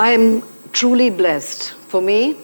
I am truly blessed. For me,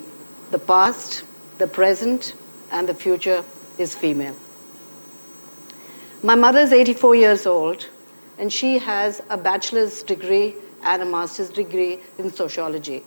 the past, the present, and the future is female. My mother is 84 years old, and she has a bachelor's degree and a master's degree in sociology.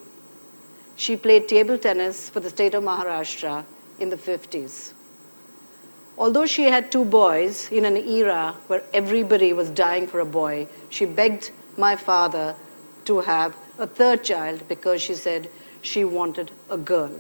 She played table tennis for the state of Maharashtra in the 50s. Although she had 2 boys in an era where everybody was dying for a boy, she begged my father to have a 3rd child because she said she wanted a girl.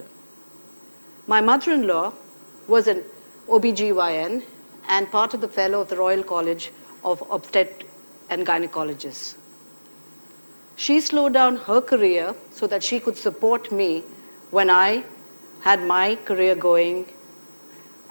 My mother-in-law was an OBGYN and part of the fellow of the Royal College of Obstet and Gynecologists. She slowed down her career so that she could support me when I had my career going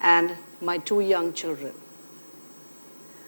and my 2 young children.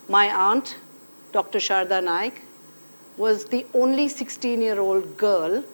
My aunt, Dr. Sharda Naik, was the only 16-year-old girl,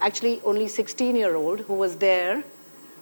actually only 16-year-old, who was there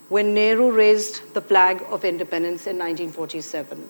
when Nehru raised the flag of independence in 1947.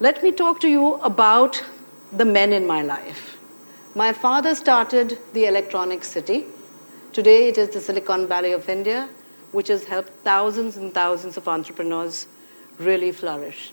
Let me talk to you about the men in my life. My father started the Electronic City. Today it is the Silicon Valley of India, which has helped thousands and thousands of entrepreneurs really flourish.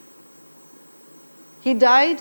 He died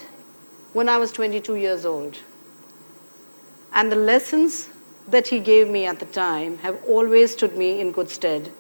when I was 22 years old. And the lessons that he gave me at the time have always stood me in good stead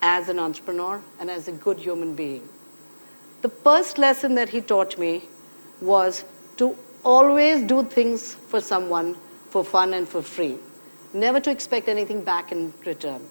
as an entrepreneur and as a good human being. The first lesson that he taught me was to always do things for someone for fun and for free, never to expect anything back in return.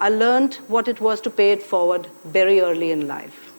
I learned what it was to pay it forward very early in life.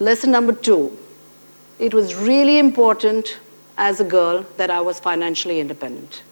Lesson number 2. It was really important as a girl that I was financially independent.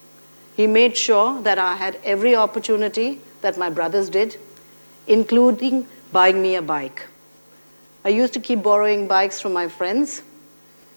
He made sure that I had every opportunity that my brothers did, including buying me a bike. I used to keep borrowing bikes from my friends,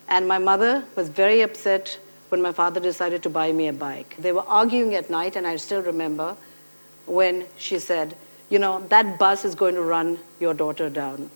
and my mother was very upset when my father decided to buy me a bike. They were arguing at night, and I still remember when she said, "You know, that bus is going to run your daughter down."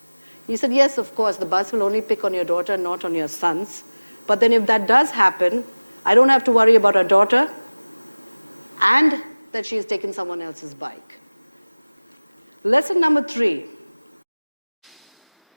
He said, "Yes, of course, the bus will only pick on your daughter, not on your sons. But then if that does happen, I don't have to worry about our daughter and that she has taken someone else's bike." Lesson number 3.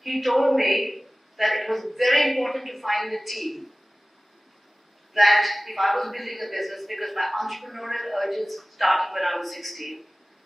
He told me that it was very important to find a team. That if I was building a business, because my entrepreneurial urges started when I was 16,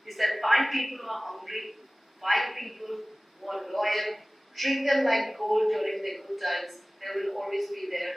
he said, find people who are hungry, find people who are loyal, treat them like gold during their good times. They will always be there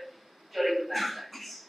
during the bad times.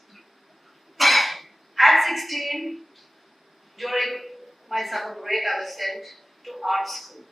At 16, during my summer break, I was sent to art school.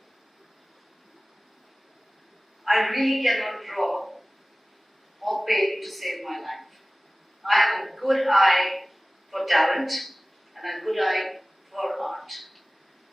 I really cannot draw or paint to save my life. I have a good eye for talent and a good eye for art.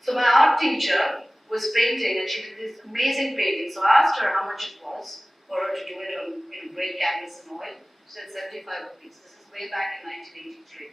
So my art teacher was painting, and she did this amazing painting. So I asked her how much it was for her to do it on gray canvas and oil. She said 75 rupees. This is way back in 1983.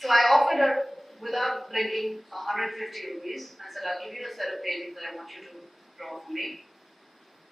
So I offered her, without blinking, 150 rupees. I said, I'll give you a set of paintings that I want you to draw for me.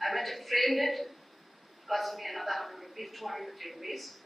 I went and framed it. It cost me another 100 rupees, 250 rupees.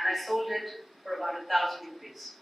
And I sold it for about 1,000 rupees.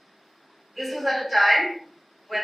This was at a time when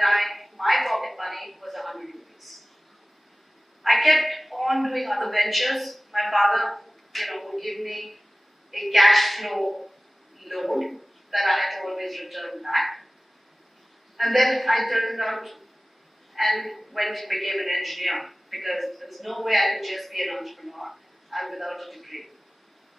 my pocket money was 100 rupees. I kept on doing other ventures. My father, would give me a cash flow loan that I had to always return back. And then I turned out and went and became an engineer, because there was no way I could just be an entrepreneur without a degree.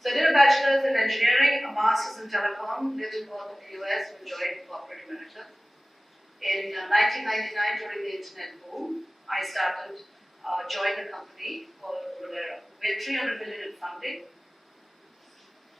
So I did a bachelor's in engineering, a master's in telecom, lived in Perth in the US, enjoyed corporate America. In 1999, during the internet boom, I joined a company called Rolero. We had 300 million in funding,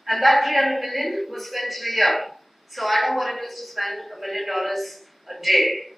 and that 300 million was spent in a year. So I know what it is to spend $1 million a day.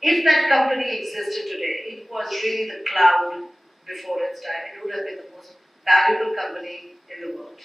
If that company existed today, it was really the cloud before its time. It would have been the most valuable company in the world.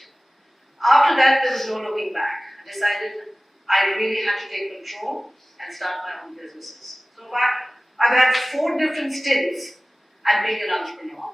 After that, there was no looking back. I decided I really had to take control and start my own businesses. So I've had 4 different stints at being an entrepreneur.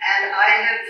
And I have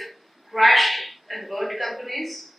crashed and burned companies.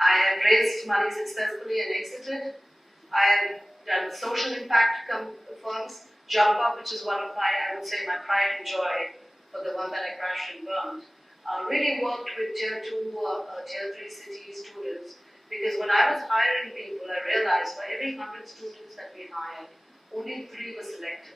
I have raised money successfully and exited. I have done social impact firms, Jump Up, which is one of my, I would say, my pride and joy for the one that I crashed and burned. Really worked with tier 2, tier 3 city students, because when I was hiring people, I realized for every 100 students that we hired, only 3 were selected.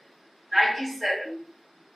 97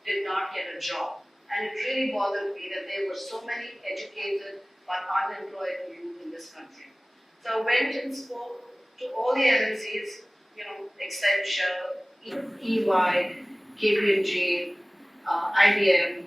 did not get a job. And it really bothered me that there were so many educated but unemployed youth in this country. So I went and spoke to all the MNCs, Accenture, EY, KPMG, IBM,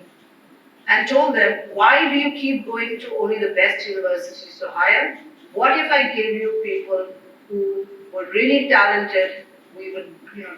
and told them, why do you keep going to only the best universities to hire? What if I gave you people who were really talented? We would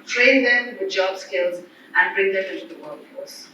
train them with job skills and bring them into the workforce.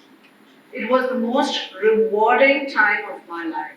It was the most rewarding time of my life.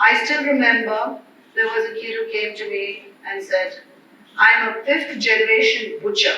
I still remember there was a kid who came to me and said, I'm a 5th generation butcher,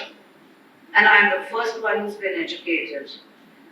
and I'm the first one who's been educated.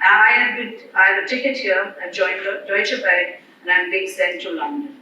I have a ticket here, I've joined Deutsche Bank, and I'm being sent to London.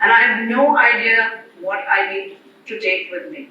And I have no idea what I need to take with me.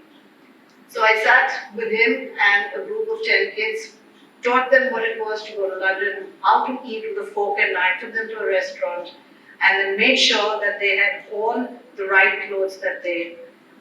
So I sat with him and a group of 10 kids, taught them what it was to go to London, how to eat with a fork and knife, took them to a restaurant, and then made sure that they had all the right clothes that they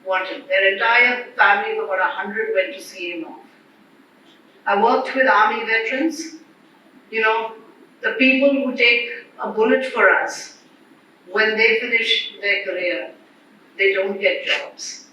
wanted. Their entire family of about 100 went to see him off. I worked with army veterans, the people who take a bullet for us. When they finish their career, they don't get jobs.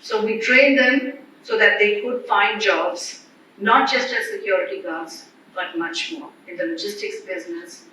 So we trained them so that they could find jobs, not just as security guards, but much more in the logistics business,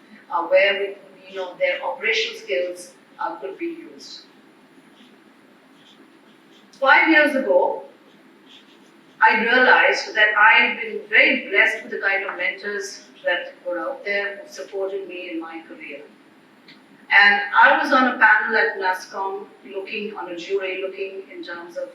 where their operational skills could be used. 5 years ago, I realized that I had been very blessed with the kind of mentors that were out there who supported me in my career. And I was on a panel at NASCOM on a jury looking in terms of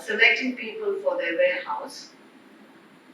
selecting people for their warehouse,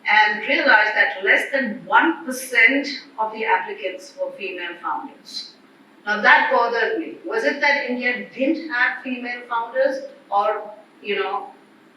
and realized that less than 1% of the applicants were female founders. Now that bothered me. Was it that India didn't have female founders, or,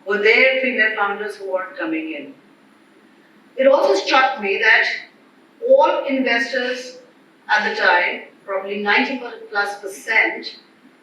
were there female founders who weren't coming in? It also struck me that all investors at the time, probably 90+%,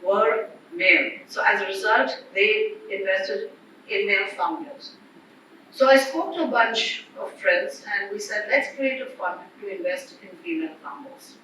were male. So as a result, they invested in male founders. So I spoke to a bunch of friends and we said, let's create a fund to invest in female founders.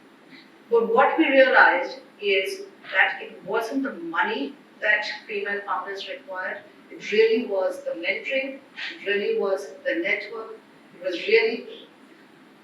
But what we realized is that it wasn't the money that female founders required. It really was the mentoring, it really was the network, it was really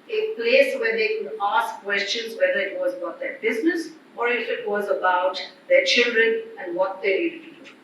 a place where they could ask questions, whether it was about their business or if it was about their children and what they needed to do.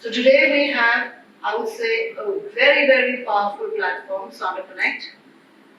So today we have, I would say, a very, very powerful platform, SonderConnect,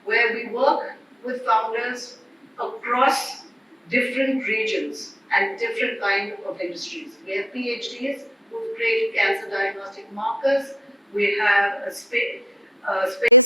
where we work with founders across different regions and different kinds of industries. We have PhDs who've created cancer diagnostic markers. We have a space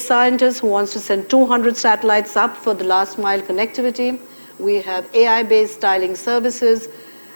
scientist who wants to send 200 satellites up for the last mile connectivity. We have AI-based styling services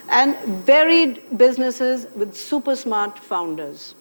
and varied businesses with super smart founders.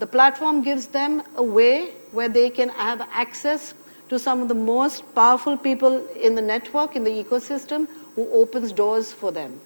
The platform gives them a way where they can have access to some of the most powerful people in the network, in the ecosystem, who opens doors for them.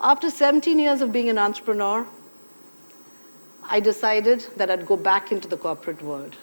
After 17 years of being an entrepreneur, I decided that I'd go back into the corporate world.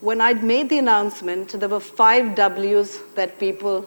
When I'd made the announcement, there were 5 W's that people,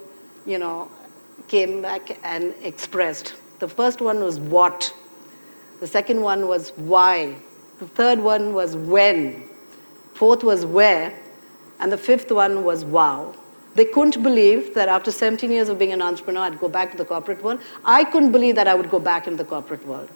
came back and expressed. The first one was what. The second one was why. The third one was when. Fourth was where. And the fifth one was wow. They couldn't believe that after 17 years of being an entrepreneur, I'd go back to the corporate world. I couldn't believe that I would go back into the corporate world.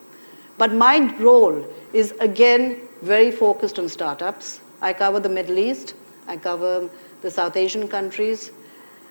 But my role is, again, very focused on startups. I cover the Middle East. I cover the South Asian countries.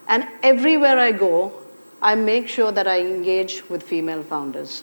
And everywhere I go, I make sure that I engage with female founders.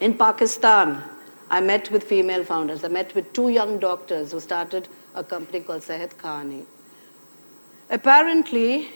In Pakistan, I met with female founders. I met with 2 young doctors who started a company called Sehat Khani. Apparently,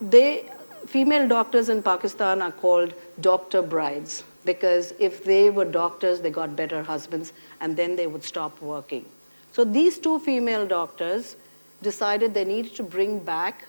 they female doctors in Pakistan are called doctor brides because if they were doctors, they got better husbands, and then they would stop working. So these two female doctors decided they needed to bring back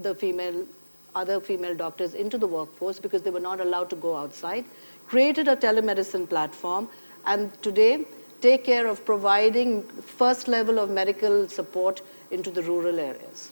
the other female doctors into the workforce because they were not allowed to go outside, created a telemedicine platform, and today take care of providing first level of medical support into the rural areas.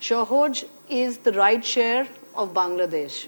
Shohoj is the ride share of Bangladesh.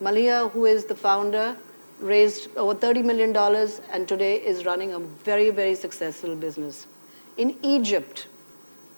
Malia, who is the founder, raised over $30 million and today is running a very, very successful business. In Egypt,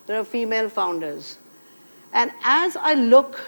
there are female founders. And as I look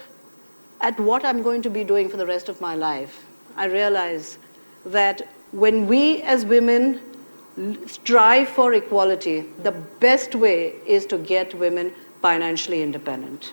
at what I'm going to be doing for the rest of my life, I realize that when we as women strive for equality, the best way is to get women financially independent.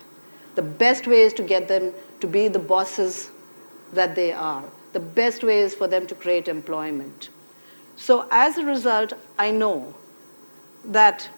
The best way is to get them to be the bosses that they are. The best way is for them to create employment. So as a result, I know that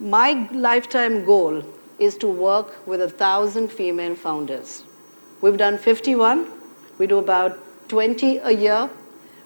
my lifetime goal is to work with 1,000 female founders. We've done 51. We do about 20 a year,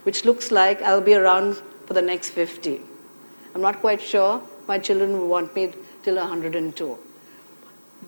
which looks like I'll be around for the next 50. I'm not quite sure. My children will want me till 102.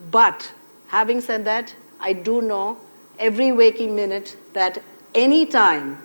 But having said that, I do know every waking minute that any time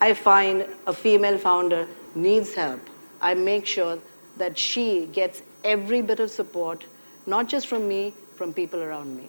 I find a female founder needs help, I make sure that she gets every bit of support, not just from me, from people around me.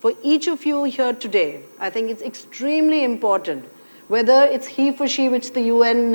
For each of you here today, I think it's extremely important, whether it's he for she, which the UN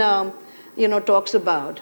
talks about.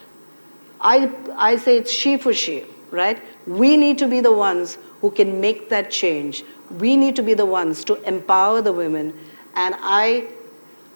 I say it's she for she, right? We need to be the ones who can make that change. We need to be the ones to empower the women. And I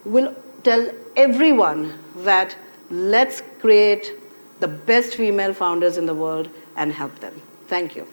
will tell everyone that let's create the best female founders in the world and help them. Thank you.